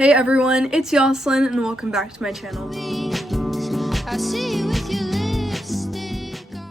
Hey everyone, it's Yoslyn and welcome back to my channel.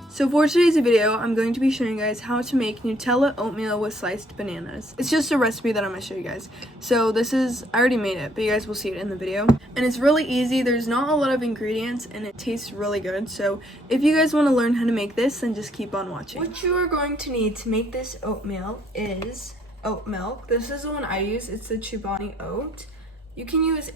So for today's video, I'm going to be showing you guys how to make Nutella oatmeal with sliced bananas. It's just a recipe that I'm going to show you guys. So I already made it, but you guys will see it in the video. And it's really easy, there's not a lot of ingredients, and it tastes really good. So if you guys want to learn how to make this, then just keep on watching. What you are going to need to make this oatmeal is oat milk. This is the one I use, it's the Chobani oat. You can use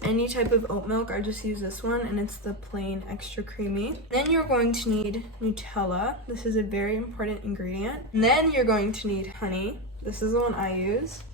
any type of oat milk, I just use this one and it's the plain extra creamy. Then you're going to need Nutella. This is a very important ingredient. And then you're going to need honey. This is the one I use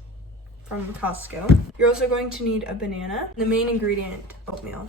from Costco. You're also going to need a banana. The main ingredient, oatmeal.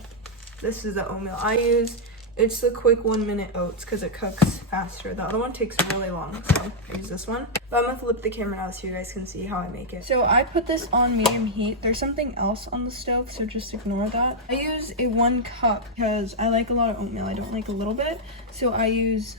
This is the oatmeal I use. It's the quick 1 minute oats because it cooks faster. The other one takes really long, so I use this one. But I'm gonna flip the camera now so you guys can see how I make it. So I put this on medium heat. There's something else on the stove, so just ignore that. I use a 1 cup because I like a lot of oatmeal. I don't like a little bit, so I use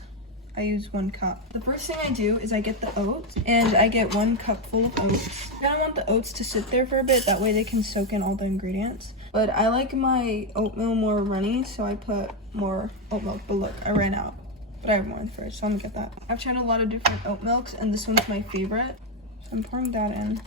1 cup. The first thing I do is I get the oats, and I get 1 cup full of oats. Then I want the oats to sit there for a bit, that way they can soak in all the ingredients. But I like my oatmeal more runny, so I put more oat milk. But look, I ran out. But I have more in the fridge, so I'm gonna get that. I've tried a lot of different oat milks, and this one's my favorite. So I'm pouring that in.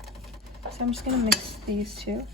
So I'm just gonna mix these two.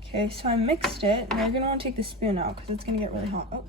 Okay, so I mixed it. Now you're gonna wanna take the spoon out, because it's gonna get really hot. Oh,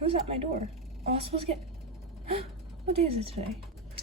who's at my door? Oh, I'm supposed to get... What day is it today?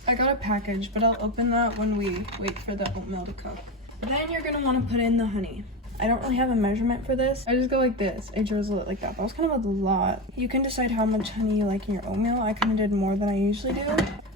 I got a package, but I'll open that when we wait for the oatmeal to cook. Then you're gonna wanna put in the honey. I don't really have a measurement for this. I just go like this. I drizzle it like that. That was kind of a lot. You can decide how much honey you like in your oatmeal. I kind of did more than I usually do.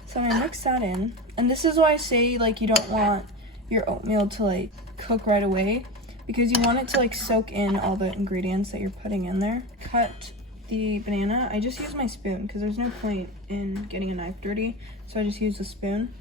So I mix that in. And this is why I say like you don't want your oatmeal to like cook right away, because you want it to like soak in all the ingredients that you're putting in there. Cut the banana. I just use my spoon because there's no point in getting a knife dirty. So I just use the spoon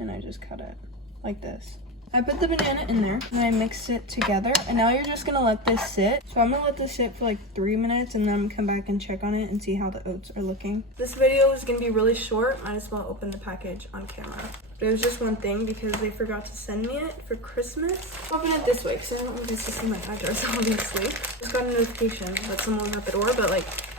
and I just cut it like this. I put the banana in there and I mix it together, and now you're just gonna let this sit. So I'm gonna let this sit for like 3 minutes and then I'm gonna come back and check on it and see how the oats are looking. This video is gonna be really short. Might as well open the package on camera. But it was just one thing because they forgot to send me it for Christmas. Open it this way because I don't want you guys to see my address, obviously. Just got a notification that someone was at the door, but like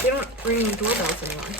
they don't ring doorbells anymore.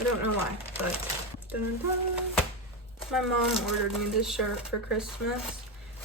I don't know why, but dun-dun-dun. My mom ordered me this shirt for Christmas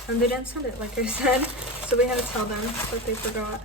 and they didn't send it like I said, so we had to tell them that they forgot.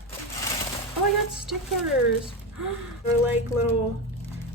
Oh, I got stickers. They're like little,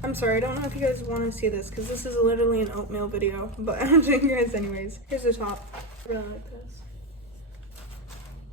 I'm sorry, I don't know if you guys want to see this because this is literally an oatmeal video, but I'm showing you guys anyways. Here's the top. I really like this.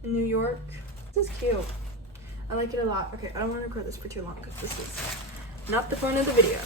New York. This is cute. I like it a lot. Okay, I don't want to record this for too long because this is not the point of the video.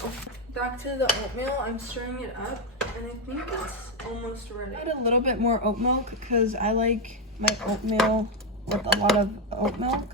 Back to the oatmeal, I'm stirring it up and I think it's almost ready. I add a little bit more oat milk because I like my oatmeal with a lot of oat milk.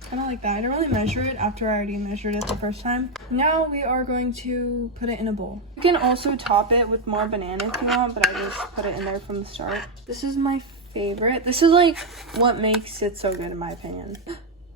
Kind of like that. I don't really measure it after I already measured it the first time. Now we are going to put it in a bowl. You can also top it with more banana if you want, but I just put it in there from the start. This is my favorite. This is like what makes it so good in my opinion.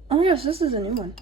Oh my gosh, this is a new one.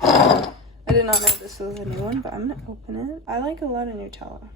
I did not know this was a new one, but I'm gonna open it. I like a lot of Nutella,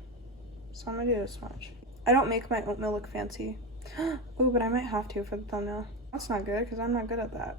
so I'm gonna do this much. I don't make my oatmeal look fancy. Oh, but I might have to for the thumbnail. That's not good because I'm not good at that.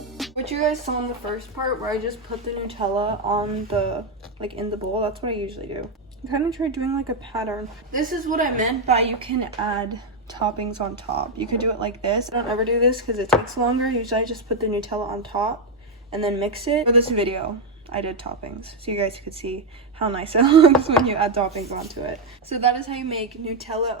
What you guys saw in the first part where I just put the Nutella on the, like in the bowl, that's what I usually do. I kind of tried doing like a pattern. This is what I meant by you can add toppings on top. You could do it like this. I don't ever do this because it takes longer. Usually I just put the Nutella on top and then mix it. For this video, I did toppings so you guys could see how nice it looks when you add toppings onto it. So that is how you make Nutella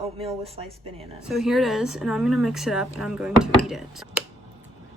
oatmeal with sliced banana. So here it is, and I'm gonna mix it up and I'm going to eat it.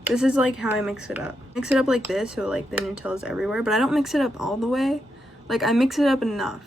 This is like how I mix it up. Mix it up like this so like the Nutella's everywhere, but I don't mix it up all the way. Like I mix it up enough.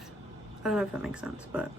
I don't know if that makes sense, but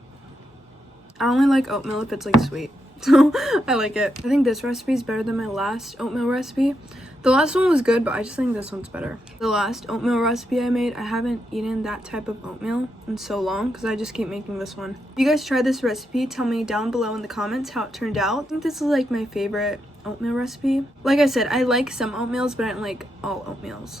I only like oatmeal if it's like sweet. So I like it. I think this recipe is better than my last oatmeal recipe. The last one was good, but I just think this one's better. The last oatmeal recipe I made, I haven't eaten that type of oatmeal in so long because I just keep making this one. If you guys try this recipe, tell me down below in the comments how it turned out. I think this is like my favorite oatmeal recipe. Like I said, I like some oatmeals, but I don't like all oatmeals,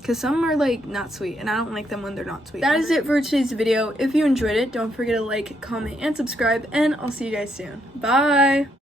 because some are like not sweet and I don't like them when they're not sweet. That is it for today's video. If you enjoyed it, don't forget to like, comment, and subscribe, and I'll see you guys soon. Bye!